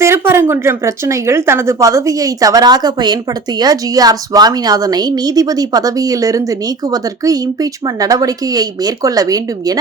திருப்பரங்குன்றம் பிரச்சினையில் தனது பதவியை தவறாக பயன்படுத்திய ஜி.ஆர். சுவாமிநாதனை நீதிபதி பதவியிலிருந்து நீக்குவதற்கு இம்பீச்மென்ட் நடவடிக்கையை மேற்கொள்ள வேண்டும் என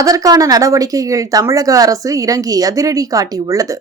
அதற்கான நடவடிக்கையில் தமிழக அரசு இறங்கி அதிரடி காட்டியுள்ளது.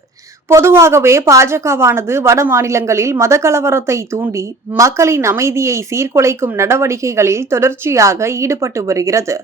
பொதுவாகவே பாஜகவானது வட மாநிலங்களில் மதக்கலவரத்தை தூண்டி மக்களின் அமைதியை சீர்குலைக்கும் நடவடிக்கைகளில் தொடர்ச்சியாக ஈடுபட்டு வருகிறது.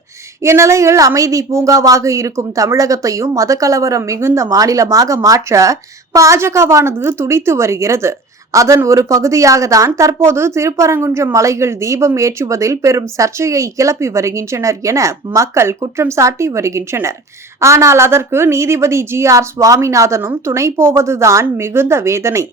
இந்நிலையில் அமைதி பூங்காவாக இருக்கும் தமிழகத்தையும் மதக்கலவரம் மிகுந்த மாநிலமாக மாற்ற பாஜகவானது துடித்து வருகிறது. அதன் ஒரு பகுதியாகத்தான் தற்போது திருப்பரங்குன்றம் மலையில் தீபம் ஏற்றுவதில் பெரும் சர்ச்சையை கிளப்பி வருகின்றனர் என மக்கள் குற்றம் சாட்டி வருகின்றனர். ஆனால் அதற்கு நீதிபதி ஜி.ஆர். சுவாமிநாதனும் துணை போவதுதான் மிகுந்த வேதனை.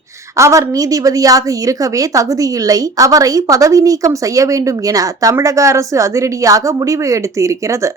அவர் நீதிபதியாக இருக்கவே தகுதியில்லை, அவரை பதவி நீக்கம் செய்ய வேண்டும் என தமிழக அரசு அதிரடியாக முடிவு எடுத்து இருக்கிறது.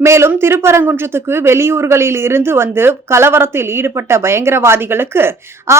மேலும் திருப்பரங்குன்றத்துக்கு வெளியூர்களில் இருந்து வந்து கலவரத்தில் ஈடுபட்ட பயங்கரவாதிகளுக்கு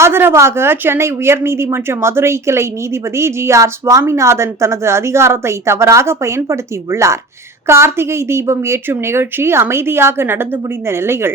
ஆதரவாக சென்னை உயர்நீதிமன்ற மதுரை கிளை நீதிபதி ஜி.ஆர். சுவாமிநாதன் தனது அதிகாரத்தை தவறாக பயன்படுத்தியுள்ளார். கார்த்திகை தீபம் ஏற்றும் நிகழ்ச்சி அமைதியாக நடந்து முடிந்த நிலையில்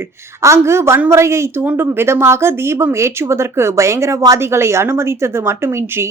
அங்கு வன்முறையை தூண்டும் விதமாக தீபம் ஏற்றுவதற்கு பயங்கரவாதிகளை அனுமதித்தது மட்டுமின்றி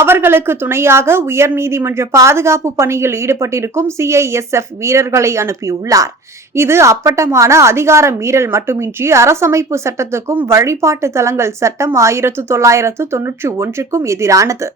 அவர்களுக்கு துணையாக உயர்நீதிமன்ற பாதுகாப்பு பணியில் ஈடுபட்டிருக்கும் CISF வீரர்களை அனுப்பியுள்ளார். இது அப்பட்டமான அதிகார மீறல் மட்டுமின்றி அரசமைப்பு சட்டத்துக்கும் வழிபாட்டு தலங்கள் சட்டம் 1991க்கும் எதிரானது.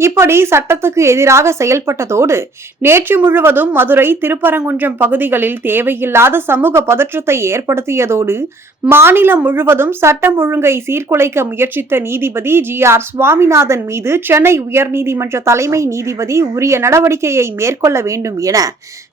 இப்படி சட்டத்துக்கு எதிராக செயல்பட்டதோடு நேற்று முழுவதும் மதுரை திருப்பரங்குன்றம் பகுதிகளில் தேவையில்லாத சமூக பதற்றத்தை ஏற்படுத்தியதோடு மாநிலம் முழுவதும் சட்டம் ஒழுங்கை சீர்குலைக்க முயற்சித்த நீதிபதி ஜி.ஆர். சுவாமிநாதன் மீது சென்னை உயர்நீதிமன்ற தலைமை நீதிபதி உரிய நடவடிக்கையை மேற்கொள்ள வேண்டும் என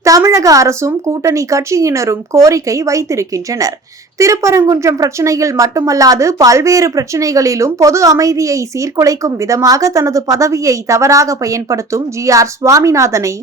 தமிழக அரசும் கூட்டணி கட்சியினரும் கோரிக்கை வைத்திருக்கின்றனர். திருப்பரங்குன்றம் பிரச்சினையில் மட்டுமல்லாது பல்வேறு பிரச்சினைகளிலும் பொது அமைதியை சீர்குலைக்கும் விதமாக தனது பதவியை தவறாக பயன்படுத்தும் ஜி.ஆர். சுவாமிநாதனை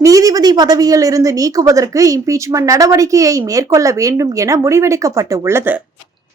நீதிபதி பதவியில் இருந்து நீக்குவதற்கு இம்பீச்மென்ட் நடவடிக்கையை மேற்கொள்ள வேண்டும் என முடிவெடுக்கப்பட்டுள்ளது.